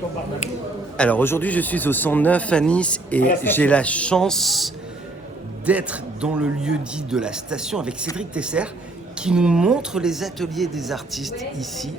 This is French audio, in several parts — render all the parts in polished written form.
Tom Barbagli. Alors aujourd'hui, je suis au 109 à Nice et j'ai la chance d'être dans le lieu dit de la station avec Cédric Tesser qui nous montre les ateliers des artistes ici,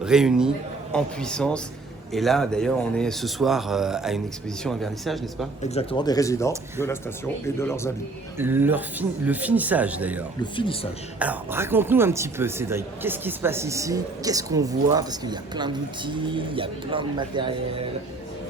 réunis en puissance. Et là, d'ailleurs, on est ce soir à une exposition, un vernissage, n'est-ce pas? Exactement, des résidents de la station et de leurs amis. Le finissage, d'ailleurs. Le finissage. Alors, raconte-nous un petit peu, Cédric. Qu'est-ce qui se passe ici? Qu'est-ce qu'on voit? Parce qu'il y a plein d'outils, il y a plein de matériel.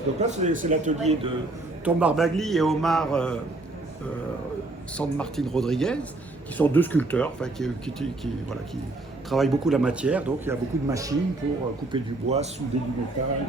Donc là, c'est l'atelier de Tom Barbagli et Omar San Martin Rodriguez, qui sont deux sculpteurs, enfin, qui travaillent beaucoup la matière. Donc il y a beaucoup de machines pour couper du bois, souder du métal,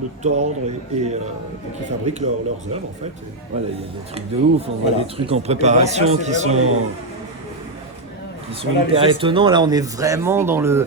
le tordre, donc ils fabriquent leurs œuvres en fait. Voilà, il y a des trucs de ouf, on voit des trucs en préparation qui sont hyper étonnants. Là, on est vraiment dans le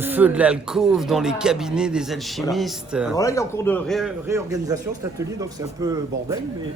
feu de l'alcôve, dans les cabinets des alchimistes. Voilà. Alors là, il est en cours de réorganisation cet atelier, donc c'est un peu bordel, mais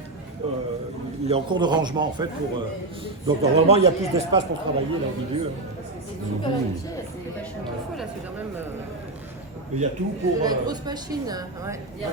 il est en cours de rangement en fait. Donc normalement, il y a plus d'espace pour travailler là au milieu. C'est super utile, c'est des machines qu'il faut là, c'est quand même. Il y a tout pour. C'est une grosse machine, ouais.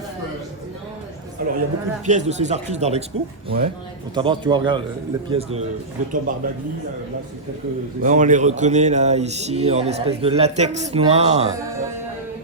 Alors il y a beaucoup de pièces de ces artistes dans l'expo. Ouais. Notamment, tu vois, regarde les pièces de Tom Barbagli. Là, c'est quelques. Ouais, on les reconnaît là, ici, en espèce de latex noir.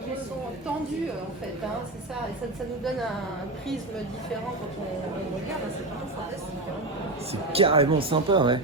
Qui sont tendus en fait, hein, c'est ça. Et ça nous donne un prisme différent quand on regarde, c'est plutôt fantastique. Hein. C'est carrément sympa, ouais.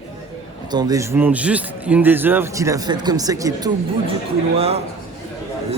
Attendez, je vous montre juste une des œuvres qu'il a faites comme ça, qui est au bout du couloir.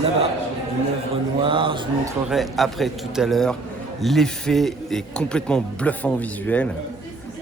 Là-bas, une œuvre noire. Je vous montrerai après tout à l'heure. L'effet est complètement bluffant visuel.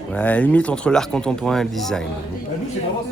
Voilà, à la limite entre l'art contemporain et le design. Nous, c'est vraiment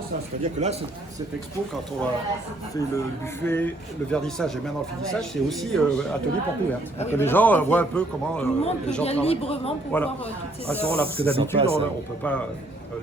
ça. C'est-à-dire que là, cette expo, quand on a fait le buffet, le vernissage et maintenant le finissage, c'est aussi atelier porte ouverte. Pour que les gens voient un peu comment Tout le monde peut les gens bien travaillent. librement pour Voilà. voir toutes ces À ce moment-là, parce que d'habitude, sympa, ça. on ne peut pas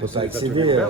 laisser les accéder, ateliers ouverts.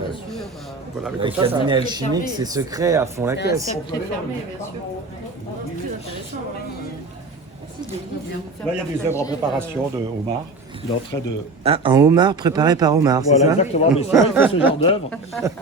Voilà, mais Le comme ça, cabinet alchimique, c'est secret à fond la C'est un caisse. cercle fermé, bien sûr. C'est plus intéressant, là, il y a des œuvres en préparation de Omar. Il est en train de. Ah, un homard préparé par Omar, c'est Voilà, ça? exactement. Mais c'est vrai, ce genre d'œuvre.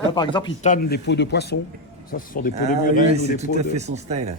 Là, par exemple, il tanne des peaux de poisson. Ça, ce sont des peaux de Ah murène oui, ou c'est des tout peaux à de. fait son style.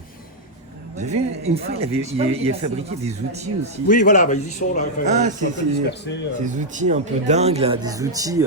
J'ai vu, une fois, il a fabriqué des outils aussi. Oui, voilà, bah, ils y sont là. Ah, ils sont un peu dispersés, ces outils un peu dingues, là, des outils...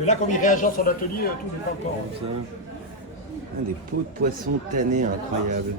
Et là, comme il réagence son atelier, tout n'est pas encore. des pots de poisson tannés incroyables.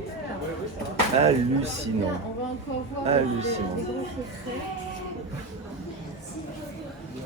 Hallucinant. On va encore voir Hallucinant. des gros secrets.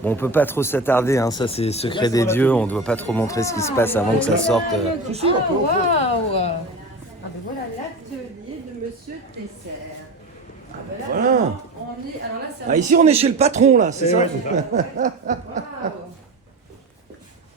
Bon, on peut pas trop s'attarder, hein, ça c'est secret des dieux, on doit pas trop montrer ce qui se passe avant que ça sorte. Ah, waouh! Ah ben voilà l'atelier de Monsieur Tesser. Ah ben là, Voilà. on est. Alors là, c'est un. Ah, ici on est chez le patron là, c'est C'est ça? vrai, c'est ça. Waouh!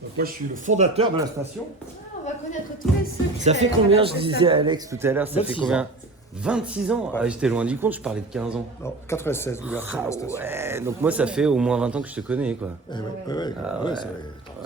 Donc, moi, je suis le fondateur de la station. Ah, on va connaître tous les secrets. Ça fait combien, je disais à Alex tout à l'heure, ça fait 26 combien? ans. 26 ans. Ah, j'étais loin du compte, je parlais de 15 ans. Non, 96, l'ouverture de Ah la station. ouais, donc moi ça fait au moins 20 ans que je te connais quoi. Eh ouais, ouais, Ah ouais, ouais, c'est-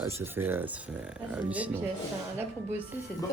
ouais, ça fait Ah, c'est une belle hallucinant. pièce, hein. Là pour bosser, c'est top.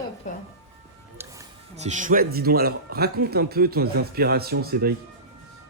C'est chouette, dis donc. Alors raconte un peu ton inspiration, Cédric.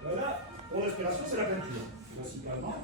Là, mon inspiration, c'est la peinture, principalement.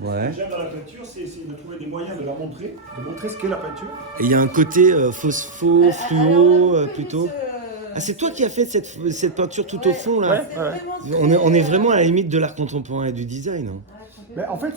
Ouais. J'aime dans la peinture, c'est essayer de trouver des moyens de la montrer, de montrer ce qu'est la peinture. Et il y a un côté phospho, fluo plutôt. Ah, c'est toi qui as fait cette peinture tout au fond là. On est vraiment à la limite de l'art contemporain et du design. Hein. Mais en fait,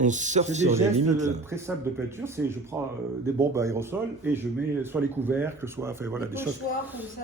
On surfe c'est sur des les gestes limites. Là. préceptes de peinture, c'est je prends des bombes à aérosol et je mets soit les couvercles, soit enfin, voilà, des choses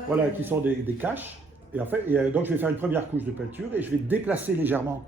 voilà, qui sont des caches. Et, en fait, donc je vais faire une première couche de peinture et je vais déplacer légèrement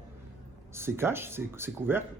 ces caches, ces couvercles.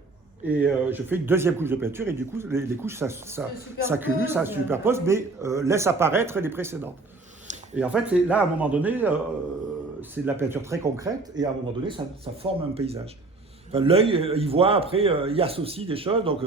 Et je fais une deuxième couche de peinture et du coup les couches s'accumulent, ça se superpose, mais laisse apparaître les précédentes. Et en fait, là, à un moment donné, c'est de la peinture très concrète, et à un moment donné, ça forme un paysage. Enfin, l'œil, il voit, après, il associe des choses, donc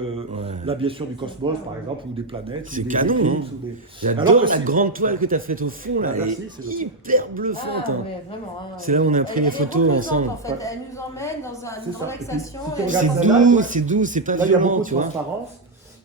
là, bien sûr, du cosmos, par exemple, ou des planètes. C'est ou des canon, éclipses, hein. ou des... J'adore la grande toile que tu as faite au fond là, Ah, elle merci, est c'est gentil. hyper bluffante. Ah, hein. ouais, vraiment, hein. C'est là où on a pris les photos ensemble. En fait. Elle nous emmène dans une C'est ça. relaxation. Et puis, si tu regardes C'est doux, c'est pas Là, il y a violent, beaucoup de tu vois. transparence,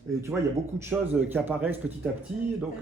et tu vois, il y a beaucoup de choses qui apparaissent petit à petit, donc...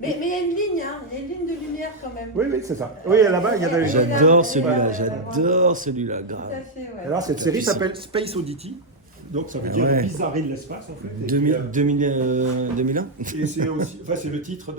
Mais il y a une ligne, hein. Il y a une ligne de lumière quand même. Oui, c'est ça. Oui, là-bas, il y a des... J'adore celui-là, grave. Tout à fait, ouais. Alors, cette série s'appelle Space Oddity, donc ça veut dire ouais. bizarrerie de l'espace, en fait. 2001 Et c'est aussi, enfin, c'est le titre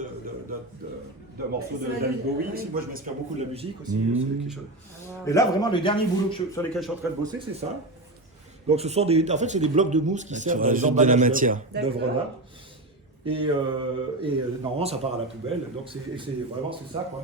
d'un morceau de C'est David Bowie. oui. Moi, je m'inspire beaucoup de la musique aussi. C'est quelque chose. Et là, vraiment, le dernier boulot sur lesquels je suis en train de bosser, c'est ça. Donc, en fait, c'est des blocs de mousse qui servent dans les rajoutes de la emballages matière. d'œuvres d'art. Et normalement, ça part à la poubelle. Donc, c'est ça, quoi.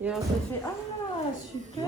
Et alors, ça fait. Ah, super.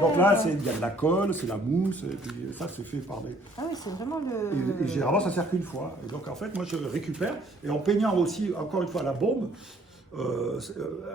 Donc là, il y a de la colle, c'est la mousse, et puis ça, c'est fait par des. Ah oui, c'est vraiment le. Et généralement, ça sert qu'une fois. Et donc, en fait, moi, je récupère. Et en peignant aussi, encore une fois, la bombe,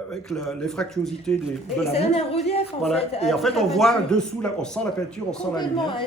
avec l'effractuosité de Et la ça donne mousse. un relief, en Voilà. fait. Et en fait, avec la on voit peinture. dessous, on sent la peinture, on sent la Complètement, lumière.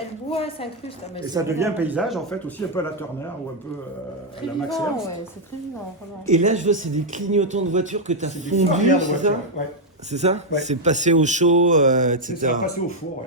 elle boit, elle s'incruste. Ah, mais Et c'est ça devient un vraiment paysage, en fait, aussi un peu à la Turner ou un peu à très la vivant, Max Ernst. ouais, c'est très vivant, vraiment. Et là, je vois, c'est des clignotants de voitures que tu as C'est des fondus, fourrières de c'est voiture, ça? ouais. C'est ça? Ouais. C'est passé au chaud, C'est etc. ça, passé au four, ouais.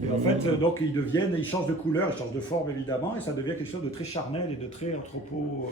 Et en fait, donc ils changent de couleur, ils changent de forme évidemment, et ça devient quelque chose de très charnel et de très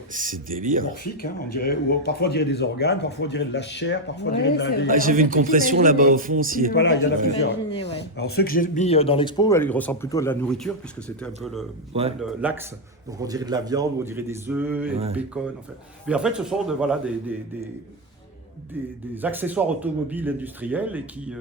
C'est délire. anthropomorphique, hein, on dirait, ou parfois on dirait des organes, parfois on dirait de la chair, parfois on dirait de la. Ouais, c'est des- vrai. Ah, j'ai vu une compression là-bas au fond aussi. Voilà, il y en a plusieurs. Imaginer, ouais. Alors ceux que j'ai mis dans l'expo, ils ressemblent plutôt à de la nourriture, puisque c'était un peu l'axe. Donc on dirait de la viande, ou on dirait des œufs et Ouais. du bacon en fait. Mais en fait, ce sont des accessoires automobiles industriels et qui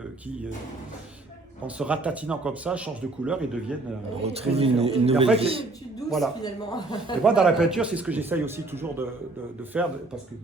en se ratatinant comme ça, changent de couleur et deviennent. On retrouve très une différents. nouvelle Et en fait, vie. Tu te douces, Voilà. finalement. Et moi, dans la peinture, c'est ce que j'essaye aussi toujours de faire, parce que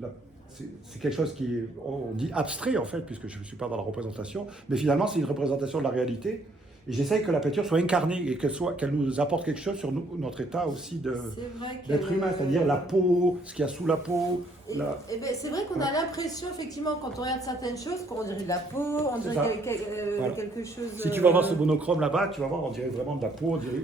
là, c'est quelque chose qui est, on dit abstrait en fait, puisque je ne suis pas dans la représentation, mais finalement, c'est une représentation de la réalité. Et j'essaye que la peinture soit incarnée et qu'elle nous apporte quelque chose sur notre état aussi C'est vrai que- d'être humain, c'est-à-dire la peau, ce qu'il y a sous la peau. Et ben, c'est vrai qu'on a l'impression, effectivement, quand on regarde certaines choses, qu'on dirait de la peau, on C'est dirait ça. Voilà. quelque chose. Si tu vas voir ce monochrome là-bas, tu vas voir, on dirait vraiment de la peau, on dirait,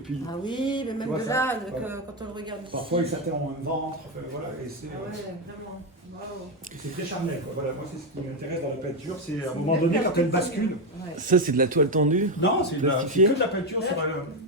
puis Ah oui, mais même Tu vois de ça, là, voilà. quand on le regarde ici. parfois certains ont un ventre, enfin, voilà, et c'est Ah ouais, vraiment. Waouh. et c'est très charnel, quoi. Voilà, moi c'est ce qui m'intéresse dans la peinture, c'est à un C'est moment une donné, belle quand elle perspective. bascule. Ouais. Ça, c'est de la toile tendue? Non, c'est Plastifié. que de la peinture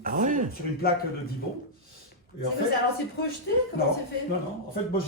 Ah ouais? sur une plaque de Dibon. Et en fait, Alors c'est projeté? Comment non, c'est fait? non, non. En fait, moi,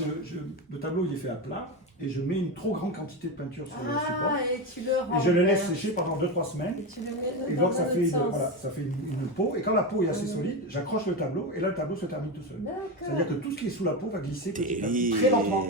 le tableau, il est fait à plat, et je mets une trop grande quantité de peinture sur le support, Ah, et tu le rends. et je le laisse sécher pendant 2-3 semaines. Et tu le mets Et dans donc ça un fait, autre sens. ça fait une peau, et quand la peau est assez solide, j'accroche le tableau, et là le tableau se termine tout seul. D'accord. C'est-à-dire que tout ce qui est sous la peau va glisser petit à petit, Délire. très lentement.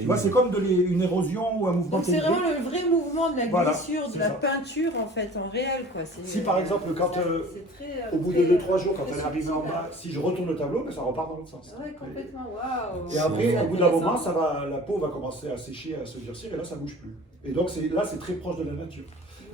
Tu vois, c'est comme une érosion ou un mouvement Donc c'est téléphonique. vraiment le vrai mouvement de la Voilà, glissure, de c'est la ça. peinture en fait, en réel quoi. Si par exemple, quand c'est très, au bout très, de 2-3 jours, quand très elle est arrivée en subtil, bas, si je retourne le tableau, ben, ça repart dans l'autre sens. Ouais, complètement, waouh. Et après, C'est au bout d'un moment, intéressant. la peau va commencer à sécher, à se durcir, et là, ça bouge plus. Et donc là, c'est très proche de la nature.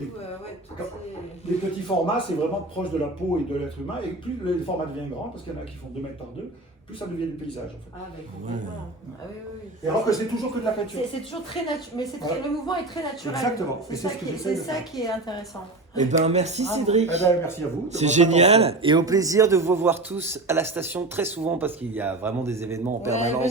Du coup, ouais, tout c'est- Les petits formats, c'est vraiment proche de la peau et de l'être humain, et plus le format devient grand, parce qu'il y en a qui font 2 mètres par 2, plus ça devient du paysage en fait. Ah, mais complètement. Ah oui, oui, oui. Et alors que c'est toujours que de la peinture. C'est toujours très naturel, mais Voilà. le mouvement est très naturel. Exactement. C'est Et ça, c'est ce que qui est, j'essaie c'est de ça faire. qui est intéressant. Eh ben, merci Bravo. Cédric. Eh ben, merci à vous. de C'est votre génial attention. et au plaisir de vous voir tous à la station très souvent parce qu'il y a vraiment des événements en permanence.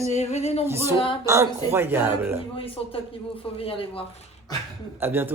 Venez nombreux. qui sont hein, parce que c'est incroyables. top niveau, ils sont top niveau, il faut venir les voir. À bientôt.